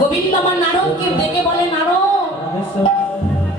গোবিন্দ আমার নারদকে ডেকে বলে, নারদ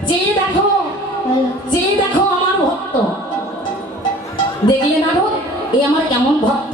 যে দেখো আমার ভক্ত। দেখলে নারদ, এ আমার কেমন ভক্ত,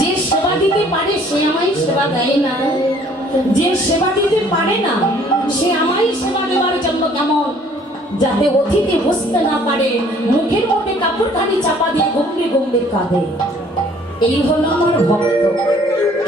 যে সেবা দিতে পারে সে আমায় সেবা দেয় না, যে সেবা দিতে পারে না সে আমায় সেবা দেওয়ার জন্য কেমন, যাতে অতিথি বুঝতে না পারে মুখের মধ্যে কাপড়খানি চাপা দিয়ে গম্ভীর গম্ভীর কাঁদে। এই হলো আমার ভক্ত।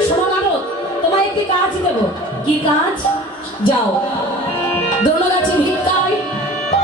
শোনো নারদ, তোমায় একটি কাজ দেব। কি কাজ? যাও দ্রোণগাছি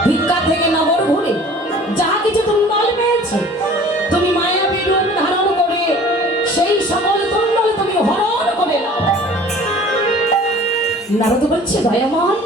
ভিক্ষা থেকে নগর ঘুরে যাহা কিছু তুণ্ডল পেয়েছে তুমি মায়াবী রূপ ধারণ করে সেই সকল তুণ্ডল তুমি হরণ করে নাও। নারদ বলছে, দয়াময়,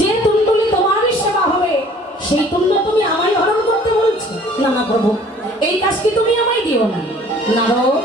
যে তুণ্ডলে তোমার সেবা হবে সেই তুণ্ড তুমি আমায় হরণ করতে বলছো? না না প্রভু, এই কাজ কি তুমি আমায় দিও না। নারদ,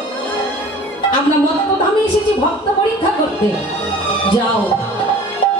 আমরা মত্তধামে এসেছি ভক্ত পরীক্ষা করতে। যাও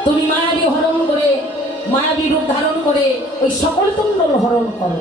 তুমি মায়াবী হরণ করে, মায়াবী রূপ ধারণ করে ওই সকল তুণ্ডল হরণ করো।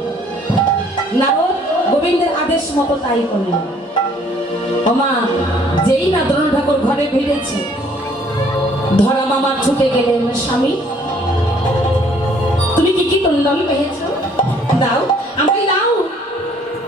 নারদ গোবিন্দের আদেশ মতো তাই করলেন। ওমা, যেই না দ্রোণ ঠাকুর ঘরে ফিরেছে, ধরা মামা ছুটে গেলেন, স্বামী তুমি কি কি তুণ্ডল পেয়েছো? দাও, আমায় দাও,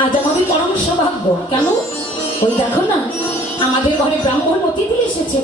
আজ আমাদের পরম সৌভাগ্য। কেন? ওই দেখো না, আমাদের ঘরে ব্রাহ্মণ অতিথি এসেছে।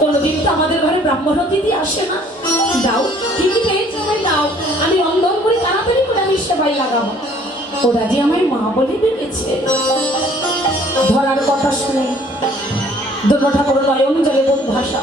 কোনদিন তো আমাদের ঘরে ব্রাহ্মণ অতিথি আসে না। দাও, কি কি পেয়েছো আমায় দাও, আমি রন্ধন করে তাড়াতাড়ি করে আমি সেবাই লাগাবো। ওরা যে আমায় মা বলে ডেকেছে। ধরার কথা শুনে দ্রোণ ঠাকুর নয়ন জলে বহু ভাষা।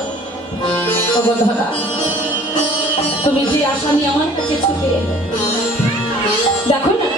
ওগো ধরা, তুমি যে আশা নিয়ে আমার কাছে ছুটে এলে, দেখো না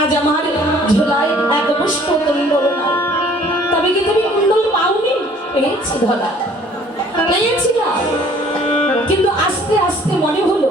আজ আমার ঝোলায় এক পুষ্প কুণ্ডল না। তবে কি তুমি কুণ্ডল পাওনি? পেয়েছি ধরা, পেয়েছিলাম, কিন্তু আস্তে আস্তে মনে হলো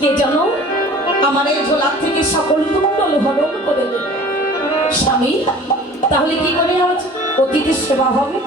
কে যেন আমার এই ঝোলার থেকে সকল কুণ্ডল হরণ করে দেবে। স্বামী, তাহলে কি করে আজ অতিথির সেবা হবে?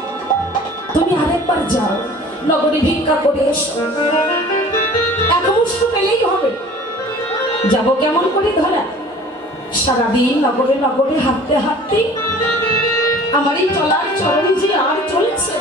তুমি আরেকবার যাও, নগরে ভিক্ষা করে এসো, এক মুষ্ঠ পেলেই হবে। যাবো কেমন করে ধরা? সারাদিন নগরে নগরে হাঁটতে হাঁটতে আমার এই চলার চরণ যে আর চলছে,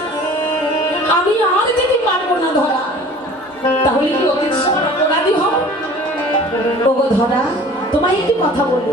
আমি আর যেতে পারবো না ধরা। তাহলে কি অতিথি সেবার অপরাধী হব? ওগো ধরা, তোমায় একটি কথা বলি,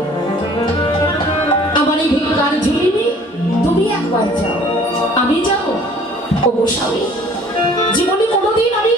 আমার এই ভিক্ষার ঝুলি নিয়ে তুমি একবার যাও, আমি যাবো। ওগো স্বামী, জীবনে কোনোদিন আমি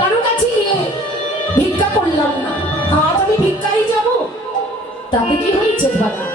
কারো কাছে গিয়ে ভিক্ষা করলাম না, আজ আমি ভিক্ষাই যাব। তাতে কি হয়েছে ধরা?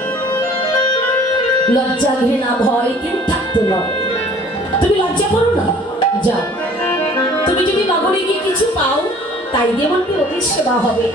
লজ্জা ঘৃণা ভয় কেউ থাকতে নয়, তুমি লজ্জা করো না। যাও, তুমি যদি নগরে গিয়ে কিছু পাও তাই দিয়ে আমার অতিথি সেবা হবে,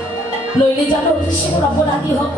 নইলে যেন অতিথি সেবার অপরাধী হব।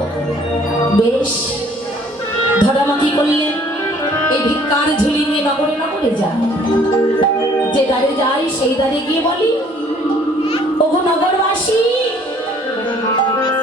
বেশ। ধরা মা কি করলেন? এই ভিক্ষার ঝুলি নিয়ে নগরে নগরে যায়, যে দ্বারে যাই সেই দ্বারে গিয়ে বলি, ওগো নগরবাসী,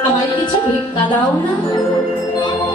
আমায় কিছু ভিক্ষা দাও না,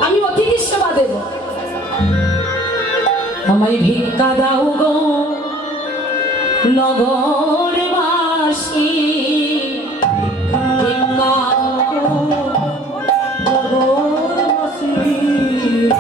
আমি অতিথি সেবা দেব। আমায় ভিক্ষা দাও গো নগরবাসী,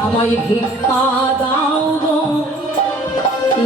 আমায় ভিক্ষা দাও গো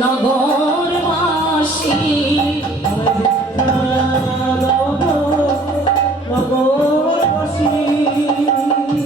নগরবাসী,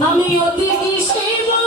আমি অতিথি সেবা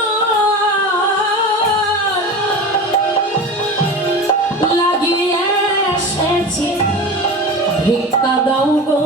লাগিয়ে এসেছি, ভিক্ষা দাও গো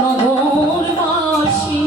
নগরবাসী।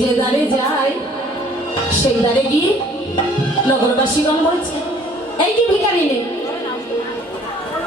যে দ্বারে যায় সেই দ্বারে গিয়ে নগরবাসীগণ বলছে, এই যে ভিখারি নেই,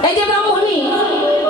এই যে ব্রাহ্মণী,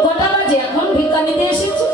কটা বাজে এখন ভিক্ষা নিতে এসেছে?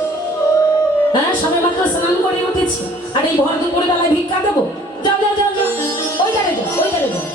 হ্যাঁ, সবে মাত্র স্নান করে উঠেছি, আর এই ভর দুপুরে বেলায় ভিক্ষা দেবো? যাও যাও যাও যাও, ওই দ্বারে যাও, ওই দ্বারে যাও।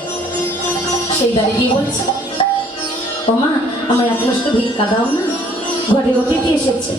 সেই দ্বারে গিয়ে বলছে, ও মা, আমার এক মুষ্ঠ ভিক্ষা দাও না, ঘরে অতিথি এসেছে,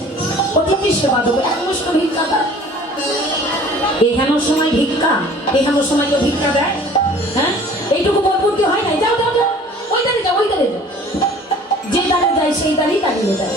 অতিথি সেবা দেবো, এক মুষ্ঠ ভিক্ষা দাও। এখানোর সময় ভিক্ষা, এখানোর সময় কেউ ভিক্ষা দেয়? হ্যাঁ, এইটুকু বোধ বুদ্ধি হয় না। যাও যাও যাও, ওই দ্বারে যাও, ওই দ্বারে যাও। যে দ্বারে যায় সেই দ্বারেই খাইয়ে দেয়,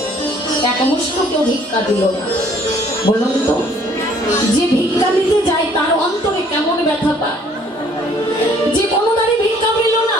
এক মুষ্ট কেউ ভিক্ষা দিল না। বললাম তো, যে ভিক্ষা নিতে যায় তার অন্তরে কেমন ব্যথা পায়। যে কোনো দাঁড়ে ভিক্ষা পেল না,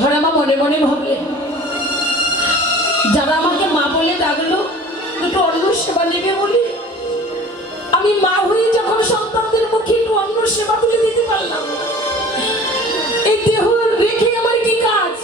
ধরামা মনে মনে ভাবলেন, যারা আমাকে মা বলে ডাকলো দুটো অন্ন সেবা নেবে বলে, আমি মা হয়ে যখন সন্তানদের মুখে একটু অন্ন সেবা তুলে দিতে পারলাম, এই দেহ রেখে আমার কি কাজ?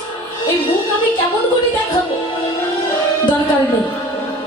এই মুখ আমি কেমন করে দেখাবো? দরকার নেই,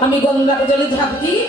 আমি গঙ্গার জলে ঝাঁপ দিয়ে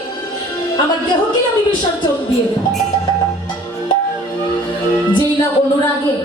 আমার দেহকে আমি বিসর্জন দিয়ে দেব। যেই না অনুরাগে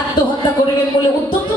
আত্মহত্যা করবেন বলে উদ্যত,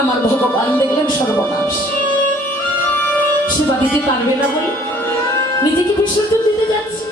আমার ভগবান দেখলেন সর্বনাশ, সেবা দিতে পারবে না বলে নিজেকে বিসর্জন দিতে যাচ্ছে।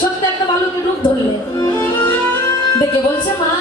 ছোট্ট একটা বালকের রূপ ধরলেন, দেখে বলছে, মা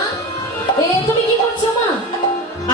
তুমি কি করছো মা?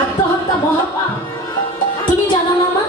আত্মহত্যা মহাপাপ, তুমি জানো না মা?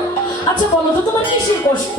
আচ্ছা বলো তো, তোমার কিসের কষ্ট,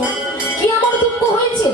কি আমার দুঃখ হয়েছে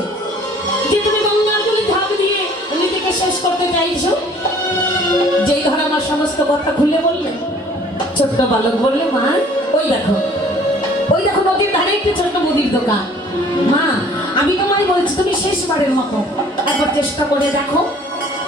যে তুমি গঙ্গার জলে ঝাঁপ দিয়ে নিজেকে শেষ করতে চাইছো? যেই ধর আমার সমস্ত কথা খুলে বললেন, ছোট্ট বালক বললে, মা ওই দেখো নদীর ধারে একটি ছোট্ট মুদির দোকান। মা আমি তোমায় বলছি, তুমি শেষবারের মতো একবার চেষ্টা করে দেখো,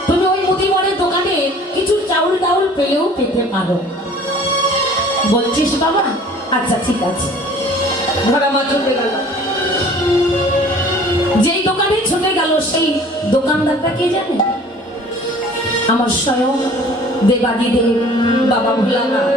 তুমি ওই মুদিমারের দোকানে কিছু চাউল ডাউল পেলেও পেতে পারো। বলছিস বাবা? আচ্ছা ঠিক আছে। ধরা মা ছুটে গেল, যেই দোকানে ছুটে গেল সেই দোকানদারটা কে জানে? আমার স্বয়ং দেবাদিদেব বাবা ভোলানাথ।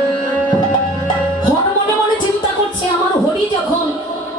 হর মনে মনে চিন্তা করছে, আমার হরি যখন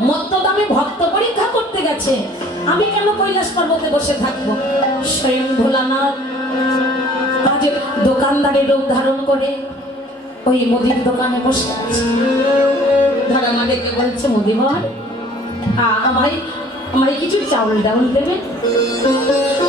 মত্তদামে ভক্ত পরীক্ষা করতে গেছে, আমি কেন কৈলাস পর্বতে বসে থাকবো? স্বয়ং ভোলানাথ আজ দোকানদারের রূপ ধারণ করে ওই মুদির দোকানে বসে আছে। ধরা মা ডেকে বলছে, মুদিমার আমায় কিছু চাউল ডাউল দেবে?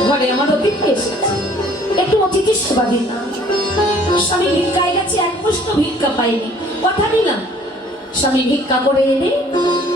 ঘরে আমার অতিথি এসেছে, একটু অতিথি সেবা দিন। স্বামী ভিক্ষায় গেছে, এক মুষ্ট ভিক্ষা পাইনি, কথা দিলাম স্বামী ভিক্ষা করে এনে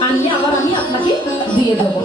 আনলে আবার আমি আপনাকে দিয়ে দেবো।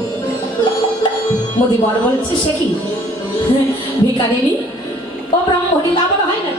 মুদিবার বলছে, সে কি ভিক্ষা নেনি? ও ব্রাহ্মণী, আবার হয় না?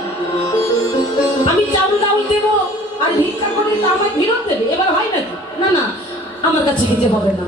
আমি চাউল ডাউল দেবো আর ভিক্ষা করে আমায় ফেরত দেবে, এবার হয় নাকি? না না, আমার কাছে দিতে হবে না।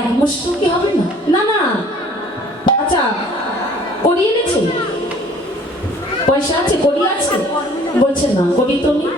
এক মুষ্ট কি হবে না? না না। আচ্ছা করি এনেছে? পয়সা আছে? করি আছে? বলছে না, করি তো নেই।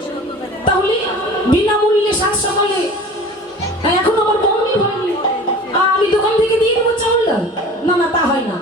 তাহলে বিনামূল্যে সাত সকালে এখন আমার বমি হয়নি, আমি দোকান থেকে দিয়ে দেবো চাউল ডাল? না না, তা হয় না।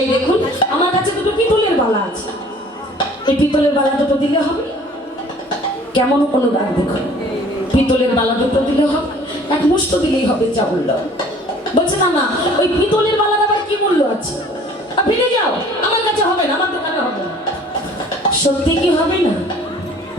এই দেখুন আমার কাছে দুটো পিতলের বালা আছে, এই পিতলের বালা দুটো দিলে হবে? কেমন অনুদান দেখুন, পিতলের বালা দুটো দিলে হবে, এক মুষ্ট দিলেই হবে চাউল ডাল। বলছে না না, ওই পিতলের বালার আবার কি মূল্য আছে? ফিরে যাও, আমার কাছে হবে না, আমার দোকানে হবে না। সত্যি কি হবে না?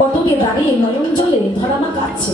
কতকে দাঁড়িয়ে নয়ন জলে ধরা মা কাঁদছে।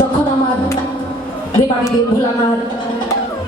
তখন আমার দেবাদিদেব ভোলানাথ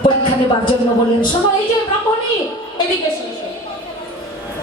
পরীক্ষা নেবার জন্য বললেন, শোনো এই যে ব্রাহ্মণী, এদিকে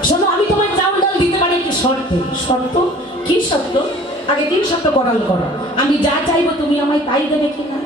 শোনো, আমি তোমার চাউল ডাল দিতে পারি একটি শর্তে। শর্ত? কি শর্ত? আগে 3 শর্ত করাল করো, আমি যা চাইবো তুমি আমায় তাই দেবে কিনা?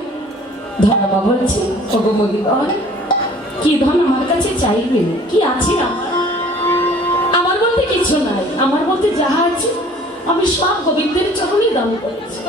ধর্মা বলছে, ওগো মদিবার, কি ধন আমার কাছে চাইবে? কি আছে আমার বলতে কিছু নাই, আমার বলতে যাহা আছে আমি সব গোবিন্দের চরণে দান করেছি।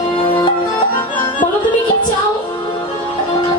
বলো তুমি কি চাও?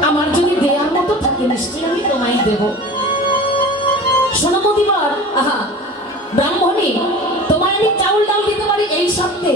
আমার যদি দেয়ার মতো থাকে নিশ্চয়ই আমি তোমায় দেব। শোনো মদিবার, ব্রাহ্মণী, তোমায় আমি চাউল ডাল দিতে পারি এই শর্তে,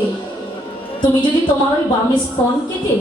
তুমি যদি তোমার ওই বামে স্তন কেটে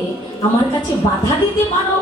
আমার কাছে বাধা দিতে পারো,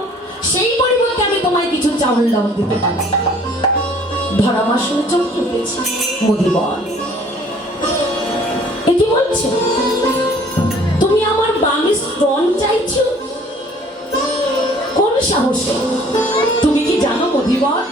সেই পরিবর্তে আমি তোমায় কিছু চাউল ডাল দিতে পারি। ধরামা শুনে চোখ উঠেছে। মদিবার এ কি বলছো? তুমি আমার বামে স্তন চাইছো? কোন সাহসে? তুমি কি জানো মদিবার,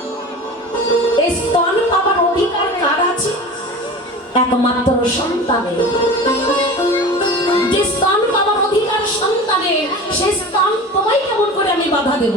এই স্তন পাবার অধিকার কার আছে? একমাত্র সন্তানের। যে স্তন পাবার অধিকার সন্তানের, সেই স্তন তোমায় কেমন করে আমি বাধা দেব?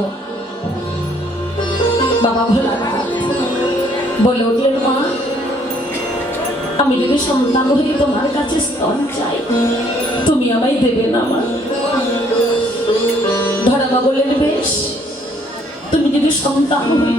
বাবা ভোলানাথ বলে উঠলেন, মা আমি যদি সন্তান হয়ে তোমার কাছে স্তন চাই, তুমি আমায় দেবে না মা? ধরাবা বললেন, বেশ, তুমি যদি সন্তান হয়ে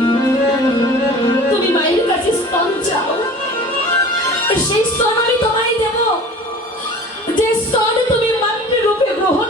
তুমি মায়ের কাছে স্তন চাও, সেই স্তন আমি তোমায় দেব। যে স্তন তুমি মাতৃরূপে গ্রহণ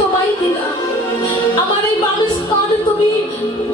তোমায় দিলাম, আমার এই বালস্থান তুমি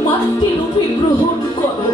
মাটির রূপে গ্রহণ করো।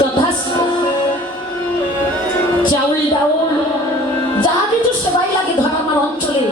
তথাস্তু। চাউল ডাউল যা কিছু সেবাই লাগে ধরা আমার অঞ্চলে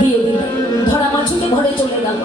দিয়ে দিলেন। ধরা মাছুকে ঘরে চলে গেল।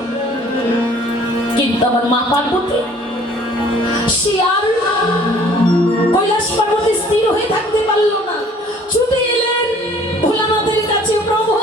কিন্তু আমার মা পার্বতী সে আর কৈলাস পর্বতে স্থির হয়ে থাকতে পারল না, ছুটে এলেন ভোলানাথের কাছে। প্রভু,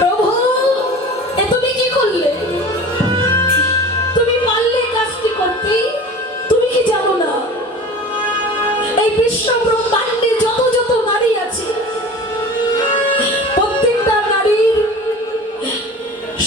প্রভু, এ তুমি কি করলে? তুমি পারলে কাজটি করতে? তুমি কি জানো না এই বিশ্ব ব্রহ্মাণ্ডে যত যত নারী আছে প্রত্যেকটা নারীর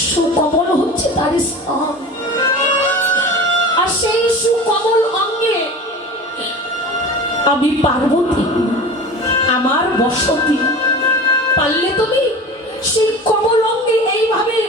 সুকমল হচ্ছে তার স্তন, আর সেই সুকমল অঙ্গে আমি পার্বতী, আমার বসতি। পারলে তুমি সেই কমল অঙ্গে এইভাবে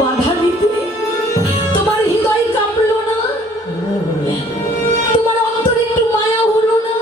বাধা দিতে? তোমার হৃদয় কাঁপল না? তোমার অন্তরে একটু মায়া হলো না?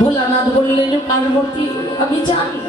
ভোলানাথ বললেন, পার্বতী আমি জানি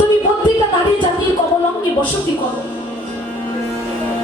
তুমি প্রত্যেকটা নারী জাতির কমল অঙ্গে বসতি করো,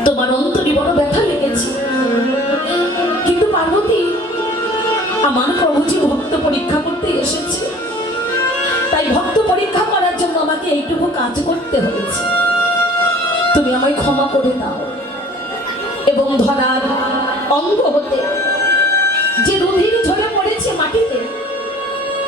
তোমার অন্তরে বড় ব্যথা লেগেছে। কিন্তু পার্বতী, আমার প্রভুজি ভক্ত পরীক্ষা করতে এসেছে, তাই ভক্ত পরীক্ষা করার জন্য আমাকে এইটুকু কাজ করতে হয়েছে। তুমি আমায় ক্ষমা করে দাও এবং ধরার অঙ্গ হতে যে রুধির ঝরে পড়েছে মাটিতে,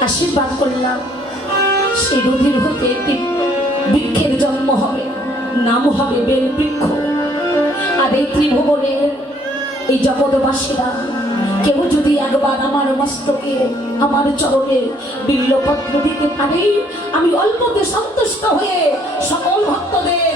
আশীর্বাদ করলাম সেই রুধির হতে একটি বৃক্ষের জন্ম হবে, নাম হবে বেল বৃক্ষ। আর এই ত্রিভুবনের এই জগৎবাসীরা কেউ যদি একবার আমার মস্তকে, আমার চরণে বিল্লপত্র দিতে পারে, আমি অল্পতে সন্তুষ্ট হয়ে সকল ভক্তদের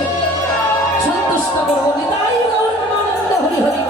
সন্তুষ্ট করবো। তাই আনন্দ হরি হরি।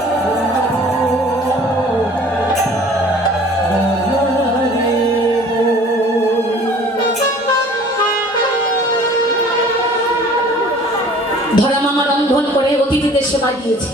ধরা মামা রন্ধন করে অতিথিদের সেবা দিয়েছে।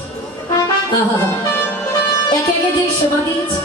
একে একে যে সেবা দিয়েছে,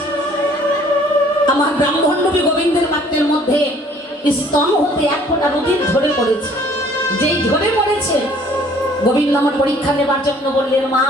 আমার ব্রাহ্মণ নবী গোবিন্দের পাত্রের মধ্যে স্তন হতে এক ফোঁটা রুধির ঝরে পড়েছে। যেই ঝরে পড়েছে, গোবিন্দ আমার পরীক্ষা নেবার জন্য বললেন, মা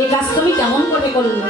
এই কাজ তুমি কেমন করে করলে?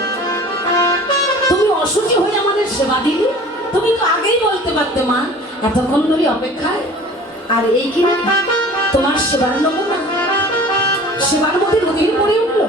তুমি অসুচি হয়ে আমাদের সেবা দিলে? তুমি তো আগেই বলতে পারতে মা, এতক্ষণ ধরে অপেক্ষায়। আর এই কি তোমার সেবার নমুনা? সেবার মধ্যে রুধির পড়ে উঠলো,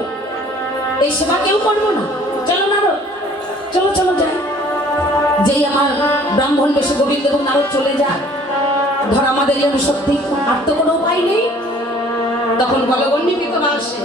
এই সেবা কেউ করবো না, চলো নারদ, চলো চলো যাই। যেই আমার ব্রাহ্মণ বেশে গোবিন্দ এবং নারদ চলে যায়, ধর আমাদের যেন সত্যি আর তো কোনো উপায় নেই। তখন গলগণ্ডী বিধবা আসে,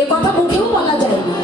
এ কথা মুখেও বলা যায় না।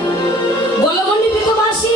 গলগণ্ডী বিধবা আসে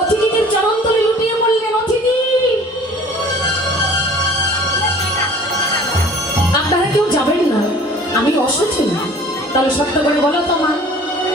অতিথিদের চরণতলে লুটিয়ে বললেন, অতিথি আপনারা কেউ যাবেন না, আমি অসুচি না। তাহলে সত্য করে বলো তো মা,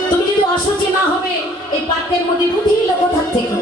তুমি যদি অসুচি না হবে এই পাত্রের মধ্যে রুধির এলো কোথা থেকে?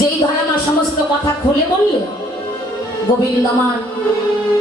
যেই ধরে আমার সমস্ত কথা খুলে বললে, গোবিন্দ আমার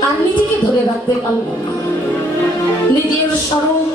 আর নিজেকে ধরে রাখতে পারল না। নিজের স্বরূপ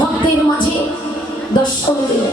ভক্তের মাঝে দর্শন দিল।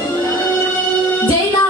যেই না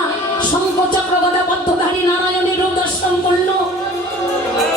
শঙ্খ চক্র গদা পদ্মধারী নারায়ণের রূপ দর্শন করলো,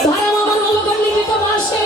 ধরে আমার গলগণ্ডী বিধবা আসে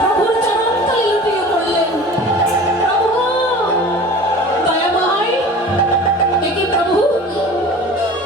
প্রভুর চরণতলে লুটিয়ে পড়লেন, প্রভু দয়াময়, এ কি প্রভু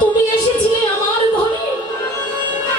তুমি এসেছিলে আমার ঘরে,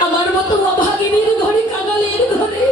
আমার মতো অভাগিনীর ঘরে, কাঙালের ঘরে।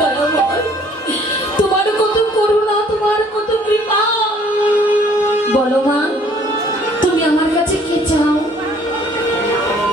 দয়াময়, তোমার কত করুণা, তোমার কত কৃপা। বলো মা, তুমি আমার কাছে কি চাও?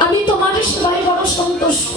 আমি তোমার সেবায় বড় সন্তুষ্ট।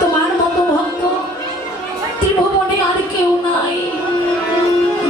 তোমার মতো ভক্ত ত্রিভুবনে আর কেউ নাই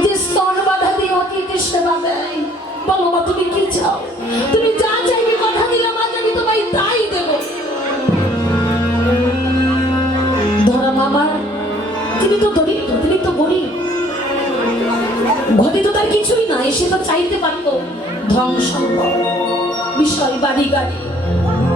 যে স্তন বাধা দিয়ে অতিথি সেবা দেয়। বলো মা, তুমি কি চাও? তুমি যা চাইবে কথা দিলাম, আজ আমি তোমায় তাই দেব। ধরা মামা, তিনি তো দরিদ্র, তিনি তো গরিব, ঘরে তো তার কিছুই না। এসে তো চাইতে পারতো ধন সম্পদ, বিষয়, বাড়ি গাড়ি,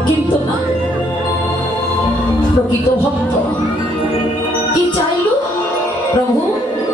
কিন্তু না। প্রকৃত ভক্ত কি চাইলো? প্রভু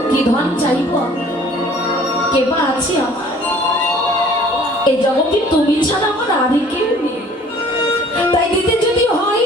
কি ধন চাইব আমি? কেবা আছে আমার? এই জগতে তুমি ছাড়া আমার আর কেউ নেই। তাই দিতে যদি হয়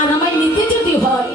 আর আমায় নিতে যদি হয়,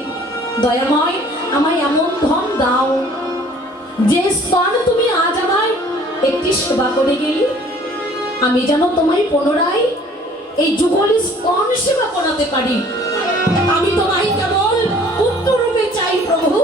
দয়াময় আমায় এমন ধন দাও যে স্তন তুমি আজ আমায় একটি সেবা করে গেলি, আমি যেন তোমায় পুনরায় এই যুগল স্তন সেবা করাতে পারি। আমি তোমায় কেবল পুত্র রূপে চাই প্রভু।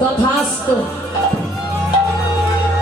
তথাস্তু।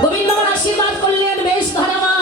গোবিন্দ আমার আশীর্বাদ করলেন, বেশ ধরামা,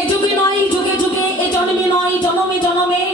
এ যুগে নয় যুগে যুগে, এ জন্মে নয় জনমে জনমে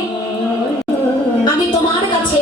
আমি তোমার কাছে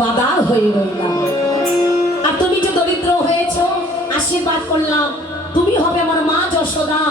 বাধা হয়ে রইলাম। আর তুমি যে দরিদ্র হয়েছ, আশীর্বাদ করলাম, তুমি হবে আমার মা যশোদা,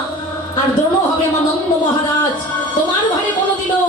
আর দ্রোণ হবে আমার নন্দ মহারাজ। তোমার ঘরে কোনোদিনও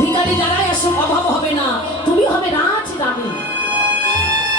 ভিখারি যারাই আসুক অভাব হবে না, তুমি হবে রাজ রানী।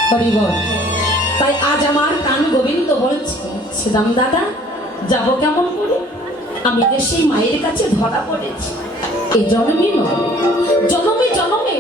হরিবল। তাই আজ আমার প্রাণ গোবিন্দ বলছে, শ্রীরাম দাদা যাবো কেমন করে? আমি যে সেই মায়ের কাছে ধরা পড়েছি, এই জন্মে নয় জনমে জনমে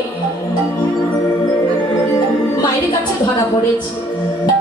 মায়ের কাছে ধরা পড়েছি।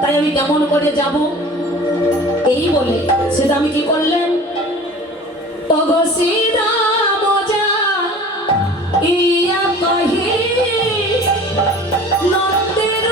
তাই আমি কেমন করে যাব? এই বলে শ্রীরাম কি করলেন, ওগো শ্রীরাম যা ইয়া কহি নন্দের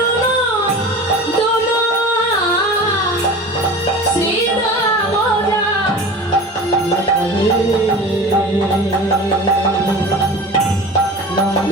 দোলা, শ্রীরাম যা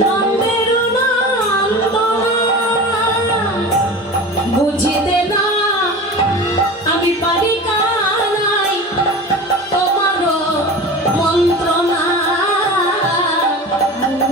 নন্দের বুঝিতে না আমি পারি কানাই তোমার মন্ত্রণা,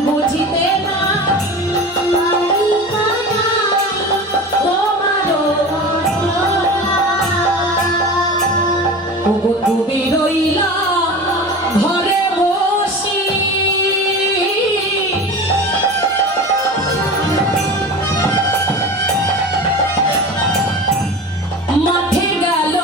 বুঝিতে না পারি কানাই তোমার ওগো তুমি রইলা ঘরে বসি, মাঠে গেল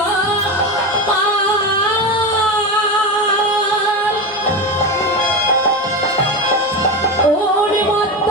ওর মত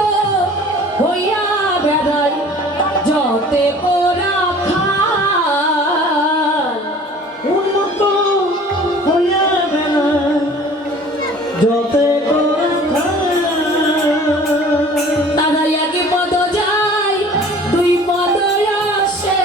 হইয়া বেড়াই যতে পোড়া খাল, ওর মতো হইয়া বেড়ায় যতে করে তারা এক পদ যায় দুই পদ আসে,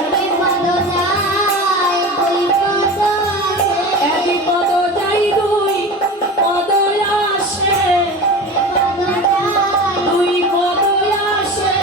এক পদ যাই দুই পদ আসে, দুই পদ আসে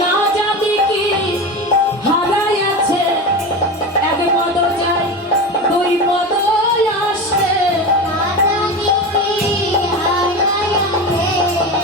না জানি কি হারাইয়াছে, এক পদ যাই দুই পদ আসে,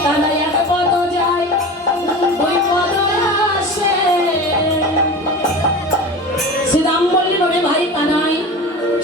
তারা এক পদ যায় দুই পদ আসে। শ্রীরাম বললেন, ওরে ভাই কানাই,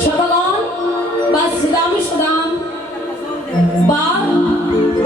সবগণ বা শ্রীরাম সুদাম বা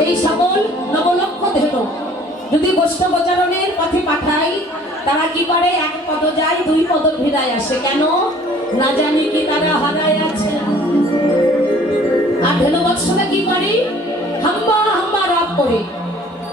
এই সকল নবলক্ষ ধেনু যদি বৈষ্ণবচরণের পথে পাঠাই, তারা কি করে? এক পদ যায় দুই পদ ফিরায় আসে। কেন? না জানি কি তারা হারায় আছে। আর ধেনু বৎসরা কি করে? হাম্বা হাম্বা রাগ করে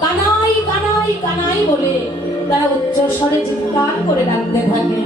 কানাই কানাই কানাই বলে তারা উচ্চ স্বরে চিৎকার করে ডাকতে থাকে।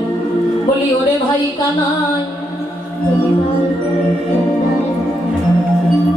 বলি, ওরে ভাই কানাই,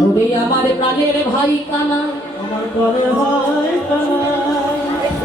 ওরে আমার প্রাণের ভাই কানাই, আমার ঘরে হয়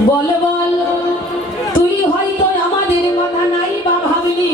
বল বল তুই হয়তো আমাদের কথা নাই বা ভাবলি,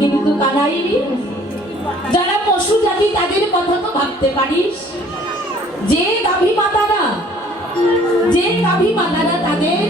কিন্তু কানাই যারা পশু জাতি তাদের কথা তো ভাবতে পারিস। যে গাভী মাতারা তাদের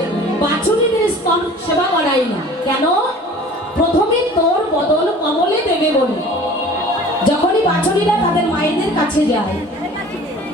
বাছুরিদের স্তন সেবা করাই না। কেন? প্রথমে তোর বদল কমলে দেবে বলে। যখনই বাছুরিরা তাদের মায়েদের কাছে যায়,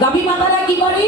গাভী মাতারা কি করে?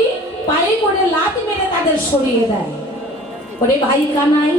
পায়ে করে লাত মেরে তাদের সরিয়ে দেয়। ওরে ভাই কানাই,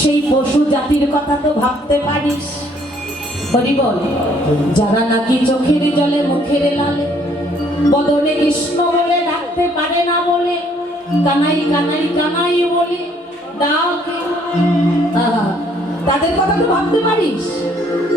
সেই পশু জাতির কথা তো ভাবতে পারিস। হরি বল। যারা নাকি চোখের জলে মুখের লালে বদনে কৃষ্ণ বলে ডাকতে পারে না বলে কানাই কানাই কানাই বলে ডাকে, তাদের কথা তো ভাবতে পারিস।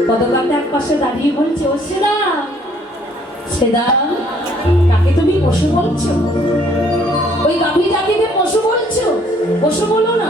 পদকাটা এক পাশে দাঁড়িয়ে বলছে, ও সেদা কাকে তুমি পশু বলছো? ওই গাভী জাতিকে পশু বলছো? পশু বলো না।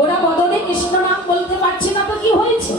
ওরা বদনে কৃষ্ণ নাম বলতে পারছে না তো কি হয়েছে?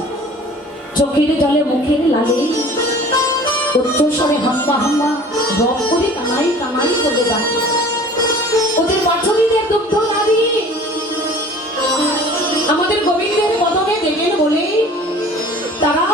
চোখ চোখের জলে মুখের লালে উচ্চস্বরে হাম্বা হাম্বা রব করে কানাই কানাই করে ডাকে। ওদের পাঠরীদের দুগ্ধ নারী আমাদের গোবিন্দের বদনে দেবেন বলে তারা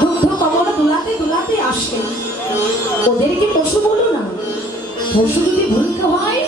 দুগ্ধ কমল দুলাতে দুলাতে আসে। ওদেরকে পশু বলো না, পশু যদি ভুলতে হয়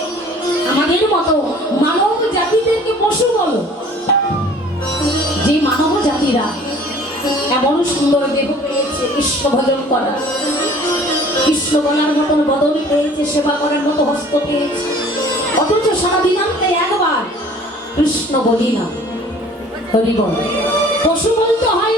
আমাদের মতো মানব জাতিদেরকে পশু বলো। যে মানব জাতিরা এমন সুন্দর দেহ পেয়েছে কৃষ্ণ ভজন করা, কৃষ্ণ বলার মতন বদন পেয়েছে, সেবা করার মতো হস্ত পেয়েছে, অথচ সারাদিনান্তে একবার কৃষ্ণ বলি না, হরি বল। পশু বলতে হয়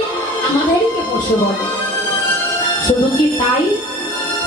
আমাদেরকে পশু বলে। শুধু কি তাই,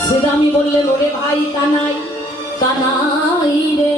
শ্রীরামী বললেন ওরে ভাই কানাই কানাই রে।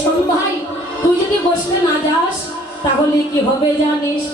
শোন ভাই, তুই যদি বসতে না যাস তাহলে কি হবে জানিস?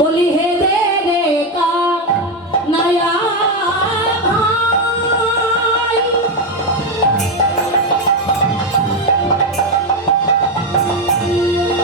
বলি হে দে রে কানায়া ভাই,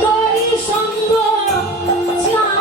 তোরি সঙ্গ চাই,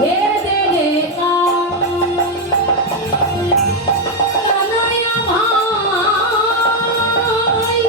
হে দে রে কানায়া ভাই,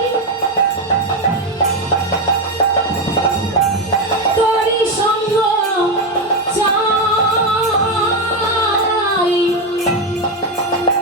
তোরি সঙ্গ চাই।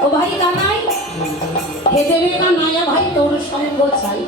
ও ভাই কানাই, হে দেবে কানায়া ভাই, তোর সঙ্গ চাই।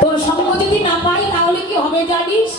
তোর সঙ্গ যদি না পাই তাহলে কি হবে জানিস?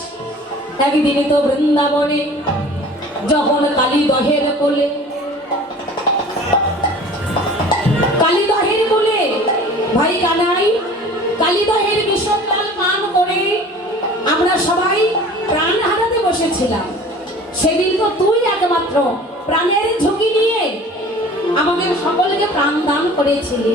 একদিনে তো বৃন্দাবনে যখন কালীদহের কোলে, কালীদহের কোলে ভাই কানাই কালীদহের বিষম জল পান করে আমরা সবাই প্রাণ হারাতে বসেছিলাম। সেদিন তো তুই একমাত্র প্রাণের ঝুঁকি নিয়ে আমাদের সকলকে প্রাণ দান করেছিলি।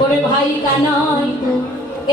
করে ভাই কানাই,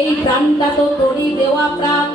এই প্রাণটা তো তোরই দেওয়া প্রাণ,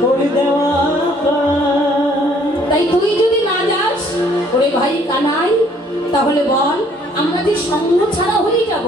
তোরই দেওয়া প্রাণ। তাই তুই যদি না যাস ওরে ভাই কানাই, তাহলে বল আমরা যে সঙ্গ ছাড়া হয়ে যাব।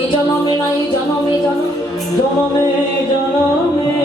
এই জনমে নয় জনমে জনম, জনমে জনমে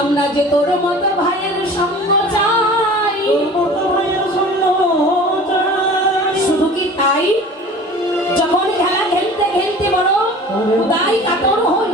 আমরা যে তোর মতো ভাইয়ের সঙ্গ চাই। তোর মতো ভাইয়ের সঙ্গ চাই। শুধু কি তাই, যখন খেলা খেলতে খেলতে বড় উদাই কাতর হই,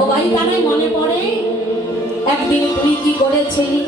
ও ভাই কানাই মনে পড়ে একদিন তুই কি করেছিলি?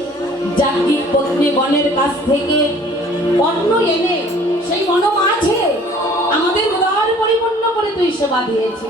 জাগতিক পত্নী বনের কাছ থেকে অন্ন এনে সেই বন মাঝে আমাদের উদার পরিপূর্ণ করে তুই সেবা দিয়েছি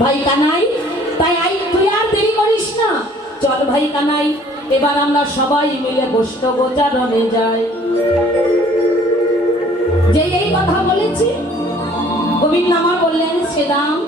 ভাই কানাই। তাই তুই আর দেরি করিস না, চল ভাই কানাই, এবার আমরা সবাই মিলে বৈষ্ণবচারণে যাই। যে এই কথা বলেছি গোবিন্দ আমার বললেন, শ্রীরাম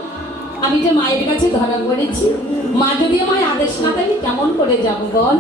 আমি যে মায়ের কাছে ধরা পড়েছি, মা যদি আমায় আদেশ না দেয় কেমন করে যাব বল,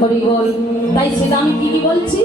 হরি বল। তাই শ্রীরাম কি বলছি,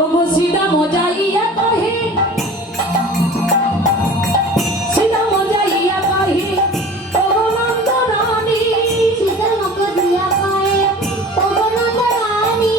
ও গো সীতা মজাইয়া কহে, সীতা মজাইয়া কহে, ও গো নন্দ রানী, সীতা মুখ দিয়া কয়ে ও গো নন্দ রানী,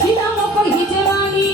সীতা মুখ হিজে রানী,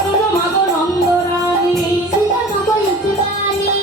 শুনো মা গো নন্দ রানী, সীতা মুখ হিজে রানী,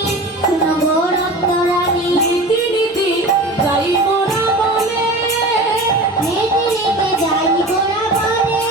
শুনো গো নন্দ রানী। নীতি নীতি যাই মোরা বলে, নীতি নীতি যাই গোরা বনে,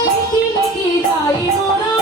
নীতি নীতি যাই মোরা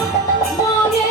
বলে,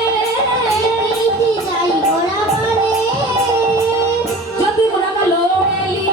নীতি যাই গোরা বনে। যদি মোরা ভালো মেলি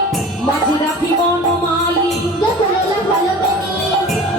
মাঝে রাখি বনমালী, যতলা ভালো বেনি,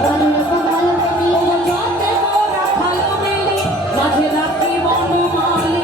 বলরূপ ভালো বেনি, যাতে মোরা ভালো মেলি মাঝে রাখি বনমালী,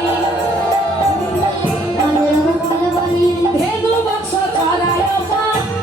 বলরূপ ভালো বেনি। ধেনু বাক্স ছড়ায়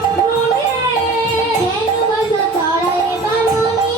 কাননে, ধেনু বাক্স ছড়ায় কাননে,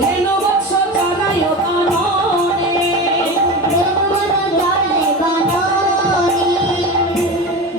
ধেনু বাক্স ছড়ায় কাননে। ধেনু বাক্স ছড়ায় কাননে।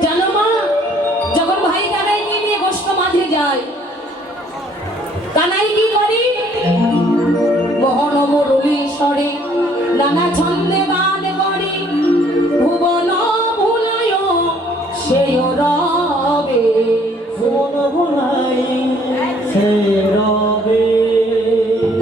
জানো মা, যখন ভাই কানাই নিয়ে গোষ্ঠ মাঝে যায়, কানাই কি করি মোহন মুরলী স্বরে নানা ছন্দে গান করি, ভুবন ভুলায় সেই রবে, মন ভোলাই সে রবে।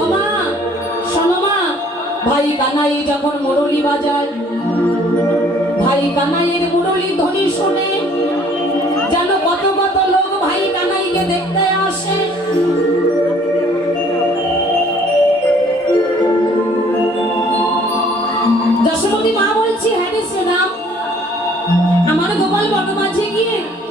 ও মা শোনো মা, ভাই কানাই যখন মুরলী বাজায়, ভাই কানাইয়ের মুরলী ধ্বনি শুনে যেন কত কত লোক ভাই কানাইকে দেখতে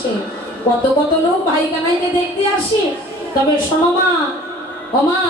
আসে, কত কত লোক ভাই কানাইকে দেখতে আসে। তবে শোনো মা, ও মা,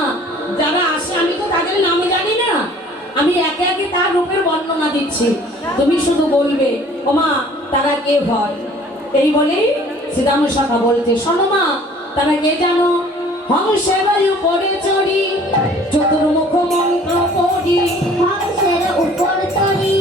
যারা আসে আমি তো তাদের নাম জানি না, আমি একে একে তার রূপের বর্ণনা দিচ্ছি, তুমি শুধু বলবে ও মা তারা কে হয়। এই বলেই শ্রীরাম সখা বলছে, শোনো মা তারা কে জানো? হংসের উপরে চড়ি চতুর্মুখ মন্ত্র পড়ি, হংসের উপর তরি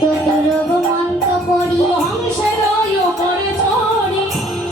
চতুর্ভ মন্ত্র পড়ি, হংসের উপরে চড়ি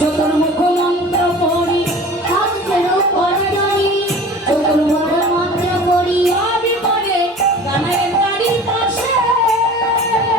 চতুর্মুখ মন্ত্র পড়ি, হংসের উপর তরি চতুর্ভ মন্ত্র পড়ি, আমি পরে গানের গাড়ির পাশে,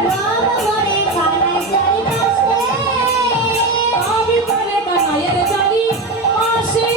রাম ঘরে কানাই চারিপাশে, আমি পরে গানের গাড়ির পাশে।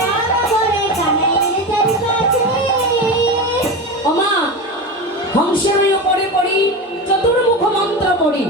রাম ঘরে কানাইয়ের চারিপাশে। ওমা, হংসের উপরে পড়ি চতুর্মুখ মন্ত্র পড়ি,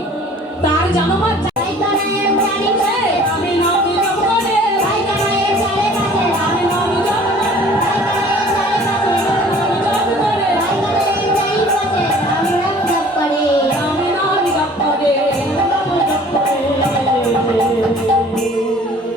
তার জানো মা? ভাই কানাইয়ের চারিপাশে, আমি নাম জপ করে, ভাই কানাইয়ের চারিপাশে, আমি নাম জপ করে, ভাই কানাইয়ের চারিপাশে, নাম জপ করে, ভাই কানাইয়ের চারিপাশে রাম রাম জপ করে। আমি নাম জপ করে।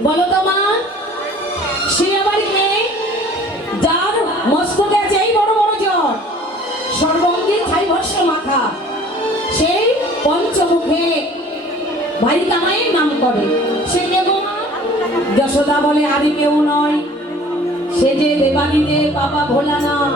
বলো তো মা, সে আবার কে? যার মস্তকে আছে এই বড় বড় জ্বর, সর্বঙ্গে ছাই ভস্য মাখা, সেই পঞ্চমুখে ভাই কানাইয়ের নাম করে। সে কে গো মা? যশোদা বলে আদি কেউ নয়, সে যে দেবানীতে বাবা ভোলানাথ,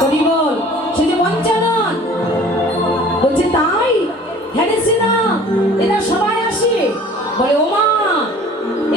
কবি বল সে যে পঞ্চানন। বলছে তাই? হ্যাঁ রে সিনা, এরা সবাই আসে। বলে ও মা,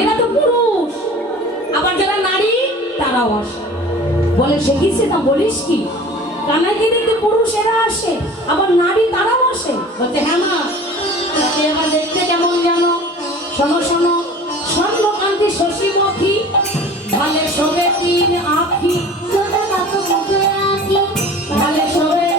এরা তো পুরুষ, আবার যারা নারী তারাও আসে। বলে সে কি সে না বলিস কি? কানাইকে দেখতে পুরুষেরা আসে, আবার নারী তারাও আসে। বলছে হ্যাঁ মা, তাকে এবার দেখতে কেমন জানো? শোনো শোনো, স্বর্ণকান্তি শশীমুখী, ভালে শোভে তিন আঁখি, সোনা বাবু মুখে রাখি, ভালে শোভে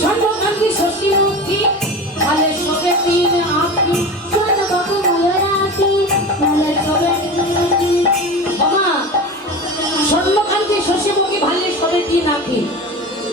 স্বর্ণকান্তি শশীমুখী, ভালে শোভে তিন আঁখি। সোনা বাবু মুখে রাখি, ভালো সবে বাবা, স্বর্ণকান্তি শশীমুখী ভালে শোভে তিন আঁখি,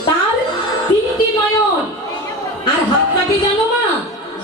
তার তিনটি নয়ন, আর হাত কাটি জানো মা?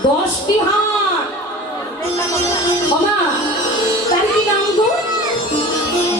10টি হাত। বাবা, তার কি নাম গো?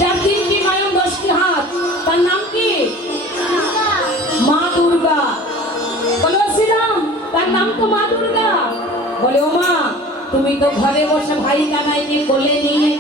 যার তিনটি নয়ন 10টি হাত, তার নাম কি? মা দুর্গা। বলো শ্রীরাম, তার নাম তো মা দুর্গা। বলে ও মা, তুমি তো ঘরে বসে ভাই কানাইকে কোলে নিয়ে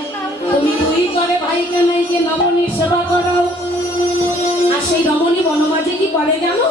তুমি দুই করে ভাই কানাইকে নবনীর সেবা করো। আর সেই রমণী বনমাঝে কি করে জানো?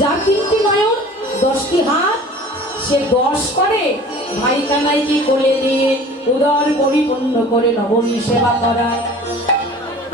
যার তিনটি নয়ন 10টি হাত, সে 10 করে ভাই কানাইকে কোলে নিয়ে উদর পরিপূর্ণ করে নবনীর সেবা করায়।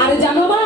আর জানো মা,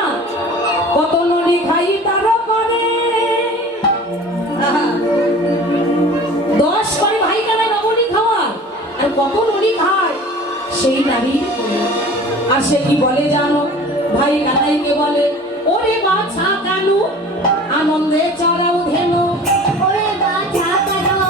কত ননি খাই তারা করে, 10 করে ভাই কানাই নবনী খাওয়ার, আর কত ননি খায় সেই নারীর কোলে। আর সে কি বলে জানো? ভাই কানাইকে বলে ওরে বাছা কানু, আনন্দে চড়াও ধেনু, ওরে বাছা কানো,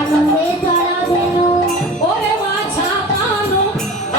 আনন্দে চড়া ধেনু, ওরে বাছা কানু,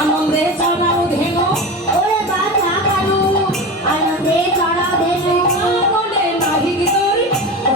আনন্দে চড়াও ধেনু, ওরে বাছা কানো, আনন্দে চড়া ধেনু, কাননে নাহি তোর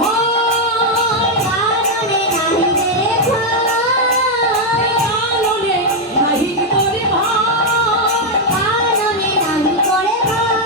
ভয়, কাননে নাহি রে ভয়, কাননে নাহি তোর ভয়। কাননে নাহি করে ভয়।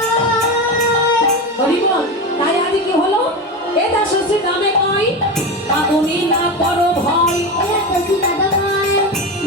হরিবল, তাই আজ কি হলো? এ দাসী নামে কই আপনি না করো ভয়, ওরে কচি দাদা ভয়,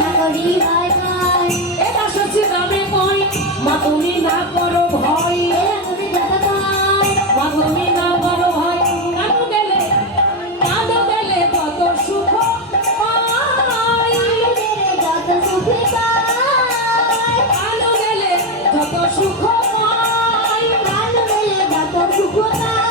না করি ভয় ভয়, এ দাসী নামে কই মা তুমি না করো ভয়, ওরে কচি দাদা ভয়, মা তুমি না করো ভয়। কাঁদো গেলে কত সুখ পাই, যত সুখে পাই, কাঁদো গেলে কত সুখ পাই। কালো বেলে যত সুখ পাই।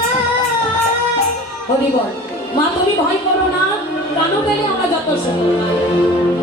হরিবল, মা তুমি ভয় করো না, কানো গেলে আমরা যত সুখ পাই।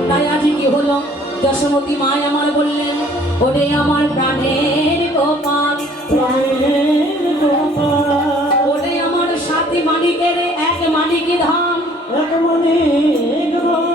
তাই আজ কি হলো? যশোমতী মা আমার বললেন ওরে আমার প্রাণের গোপাল, প্রাণের গোপাল, ওরে আমার সাথী মানিকের এক মানিকি ধাম। এক মানিক ধাম।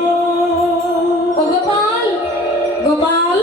ও গোপাল, গোপাল,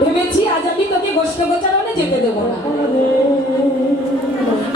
ভেবেছি আজ আমি তোকে গোষ্ঠ গোচারণে যেতে দেবো না।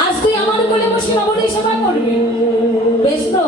আজ তুই আমার কোলে বসে নবনীর সেবা করবি, বেশ তো?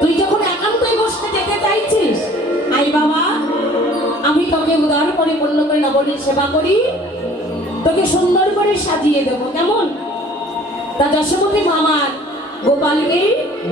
তুই যখন একান্তই গোষ্ঠে যেতে চাইছিস, আই বাবা, আমি পরিপূর্ণ করে নবনীর সেবা করি, তোকে সুন্দর করে সাজিয়ে দেবো, কেমন? তা যশোমতী মামার গোপালকে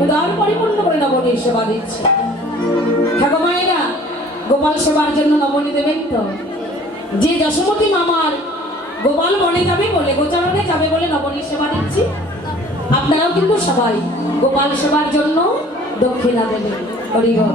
উদার পরিপূর্ণ করে নবনীর সেবা দিচ্ছে। হ্যাঁ গো মায়েরা, গোপাল সেবার জন্য নবনী দেবেন তো? যে যশোমতী মামার গোপাল বনে যাবে বলে, গোচারণে যাবে বলে নবনীর সেবা দিচ্ছি, আপনারাও কিন্তু সবাই গোপাল সেবার জন্য দক্ষিণা দেবেন। হরিবল।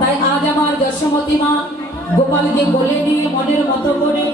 তাই আজ আমার যশোমতী মা গোপালকে বলে নিয়ে মনের মতো করে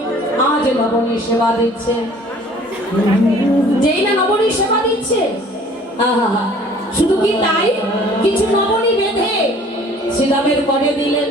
আজ নবনীর সেবা দিচ্ছে। যেই না নবনীর সেবা দিচ্ছে, আহা, শুধু কি তাই, কিছু নবনী বেঁধে শ্রীরামের পরে দিলেন,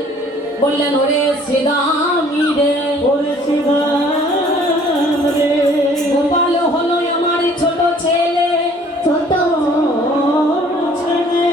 বললেন ওরে শ্রীরামী রে, ওরে শিবাম রে, গোপাল হলো আমার ছোট ছেলে, ছোট ছেলে,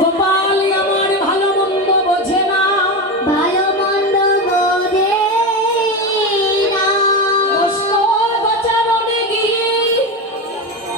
গোপাল আমার ভালো মন্দ বোঝে না, ভালো মন্দ বোঝে না। কষ্ট গোচারণে গিয়ে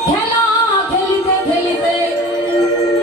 খেলা খেলিতে খেলিতে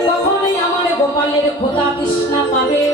কখনোই আমার গোপালের খোদা তৃষ্ণা পাবে।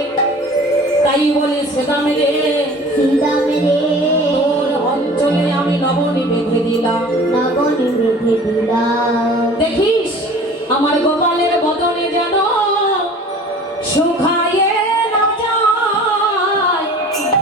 তাই বলে শ্রীরামে রে, শ্রীরামে রে, তোর অঞ্চলে আমি নবনী বেঁধে দিলাম। নবনী বেঁধে দিলাম। দেখিস আমার গোপালের বদনে যেন শুকায়ে না যায়।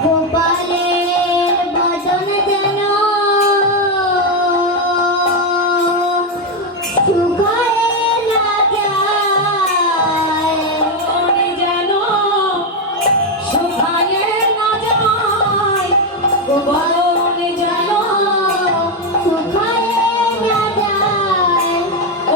গোপালের বদন যেন শুকায়ে না যায়। বদনে যেন শুকায়ে না যায়। বদনে যেন শুকায়ে না যায়।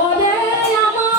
ওরে আমার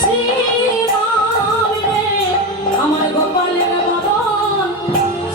শ্রীরাম রে, আমার গোপালের বদন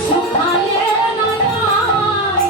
শুকায়ে না যায়।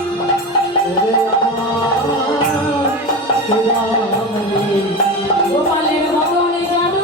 গোপালের বদনে যেন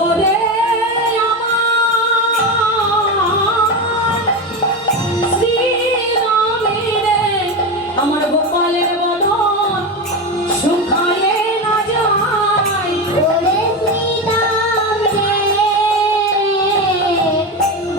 ওরে আমার শ্রীরামে রে, আমার গোপালের বদন শুকায়ে না যায়। ওরে শ্রীরাম রে,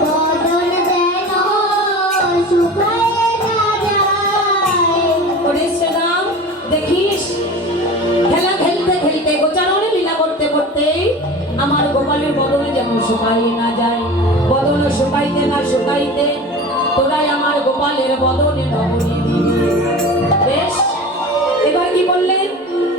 বদন যেন শুকায়ে না যায়। ওরে শ্রীরাম, দেখিস খেলা খেলতে খেলতে গোচারণে লীলা করতে করতে আমার গোপালের বদনে যেন শুকাইয়ে না যায়। বদন শুকাইতে না শুকাইতে তোরাই আমার গোপালের বদনে নবনী দিবি। বেশ, এবার কি বললেন?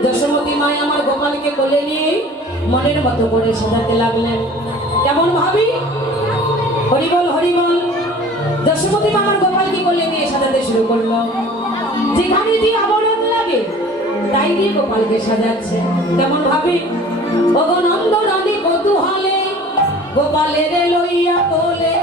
যশোমতী মায় আমার গোপালকে কোলে নিয়ে মনের মতো করে সাজাতে লাগলেন। কেমন ভাবি? হরিবল হরিবল। যশোমতী মা আমার গোপালকে কোলে নিয়ে সাজাতে শুরু করলো। যেখানে যে আবরণ লাগে তাই দিয়ে গোপালকে সাজাচ্ছে। কেমন ভাবি? ভগনন্দরানী কৌতূহলে গোপালের লইয়া কোলে,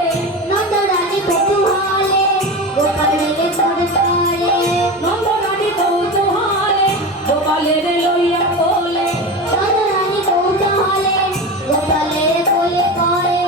নন্দরানী কৌতূহলে গোপালের কোলে পড়ে। নন্দরানী কৌতূহলে গোপালের লইয়া কোলে, নন্দরানী কৌতূহলে গোপালের কোলে পড়ে।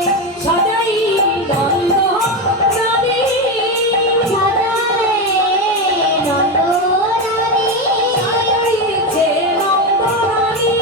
সদাই নন্দরানী, সাজায়ে নন্দরানী, সাজাইছে নন্দরানী।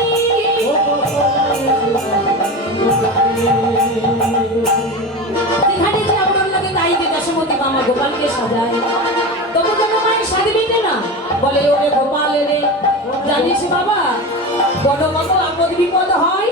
যেখানে যে আবরণ লাগে তাই দিয়ে যশোমতী মা আমার গোপালকে সাজায়। তবু কেন মায়ের সাজবিতে না? বলে ওরে গোপাল রে, জানিস বাবা বড় কত আপদ বিপদ হয়,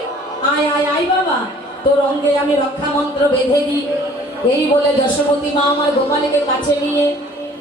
আয় আয় আয় বাবা, তোর অঙ্গে আমি রক্ষা মন্ত্র বেঁধে দিই। এই বলে যশোমতী মা আমার গোপালকে কাছে নিয়ে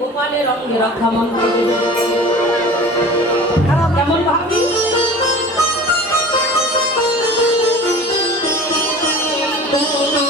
গোপালের অঙ্গে রক্ষা মন্ত্র বেঁধে দিল। কেমন ভাবি?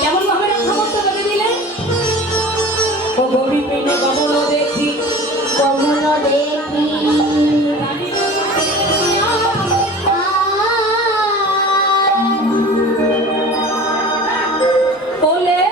কেমন ভাবে রক্ষা মন্ত্র বেঁধে দিলেন? ও গভীর পেটে কমল দেখি, কমল দেখি রানী কোলে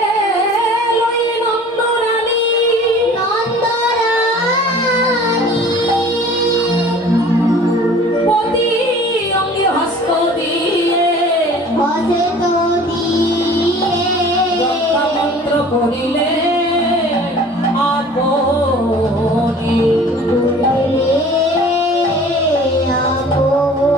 লই নন্দরানী, নন্দরানী,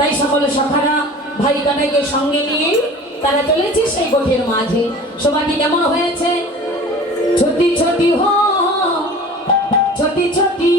তাই সকল সখারা ভাই কানাইকে সঙ্গে নিয়ে তারা চলেছে সেই গোঠের মাঝে। সবাইটি কেমন হয়েছে? ছোটি ছোটি হো ছোটি ছোটি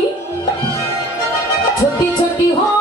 ছোটি ছোটি হো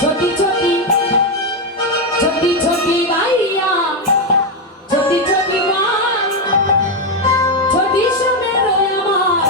ছোটি ছোটি ছোটি ছোটি গাইয়া ছোটি ছোটি গান ছোটি সোনের আমার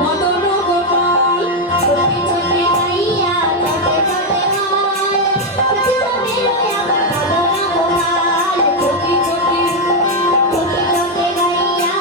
মদন গোপাল। ছোটি ছোটি গাইয়া ছোটি ছোটি গান ছোটি ছোটি আমার মদন গোপাল। ছোটি ছোটি ছোটি ছোটি গাইয়া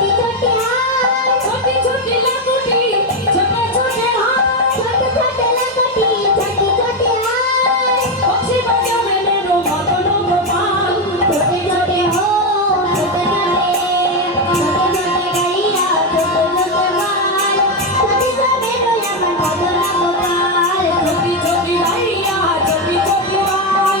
ছোটি ছোটি গান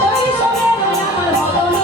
ছোটি ছোটি আমার মদন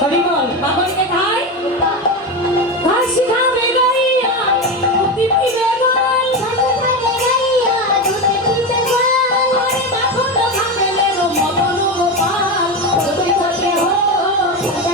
হরিবল বাবনকে খায় ঘাস খাবে গাইয়া দুধ পিবে গাই আরে মাখন খাবে লেলো মদন গোপাল। ছোটে ছোটে হো ছোটি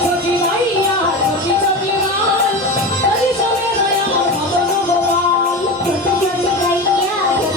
ছোটি গাইয়া ছোটি ছোটি গান ছোটি ছোটি আমার মদন গোপাল। ছোটি ছোটি আমার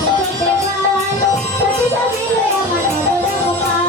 মদন গোপাল।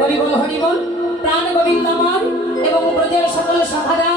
হরিবল হরিবল প্রাণ গোবিন্দ আমার এবং ব্রজের সকল সখারা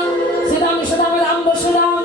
শ্রীরাম সুদাম রাম বসুরাম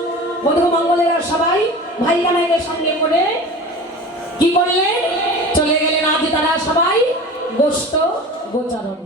মধু মঙ্গলেরা সবাই ভাই কানাইয়ের সঙ্গে করে কি করলেন? চলে গেলেন আজ তারা সবাই গোষ্ঠ গোচারণ।